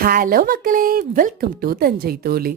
Hello மக்களே, welcome to Thanjai தோழி.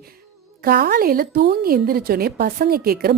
காலையில தூங்கி எந்திரிச்சோனே பசங்க கேட்குற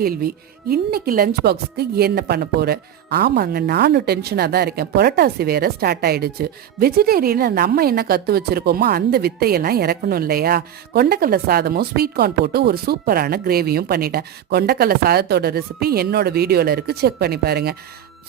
கேள்வி, இன்னைக்கு லஞ்ச் பாக்ஸ்க்கு என்ன பண்ண போற? ஆமாங்க, நானும் டென்ஷனாக தான் இருக்கேன். புரட்டாசி வேற ஸ்டார்ட் ஆயிடுச்சு. வெஜிடேரியன்ல நம்ம என்ன கற்று வச்சிருக்கோமோ அந்த வித்தையெல்லாம் இறக்கணும் இல்லையா? கொண்டக்கடலை சாதமும் ஸ்வீட் கார்ன் போட்டு ஒரு சூப்பரான கிரேவியும் பண்ணிட்டேன். கொண்டக்கடலை சாதத்தோட ரெசிபி என்னோட வீடியோவில் இருக்குது, செக் பண்ணி பாருங்க.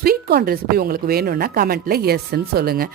ஸ்வீட் கார்ன் ரெசிபி உங்களுக்கு வேணும்னா கமெண்ட்ல எஸ்ன்னு சொல்லுங்க.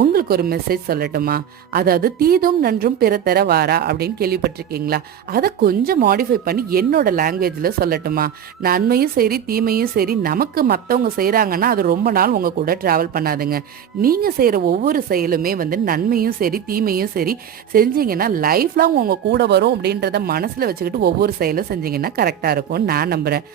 உங்களுக்கு ஒரு மெசேஜ் சொல்லட்டுமா? அதாவது தீதும் நன்றும் பிற தர வாரா அப்படின்னு கேள்விப்பட்டிருக்கீங்களா? அதை கொஞ்சம் மாடிஃபை பண்ணி என்னோட லாங்குவேஜில் சொல்லட்டுமா? நன்மையும் சரி தீமையும் சரி நமக்கு மற்றவங்க செய்கிறாங்கன்னா அது ரொம்ப நாள் உங்கள் கூட ட்ராவல் பண்ணாதுங்க. நீங்கள் செய்கிற ஒவ்வொரு செயலுமே நன்மையும் சரி தீமையும் சரி செஞ்சீங்கன்னா லைஃப் லாங் உங்கள் கூட வரும் அப்படின்றத மனசில் வச்சுக்கிட்டு ஒவ்வொரு செயலும் செஞ்சீங்கன்னா கரெக்டாக இருக்கும்னு நான் நம்புகிறேன்.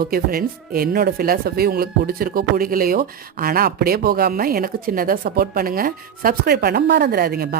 ஓகே ஃப்ரெண்ட்ஸ், என்னோட ஃபிலாசபி உங்களுக்கு பிடிச்சிருக்கோ பிடிக்கலையோ, ஆனால் அப்படியே போகாமல் எனக்கு சின்னதாக சப்போர்ட் பண்ணுங்கள். சப்ஸ்கிரைப் பண்ண மறந்துடாதீங்க.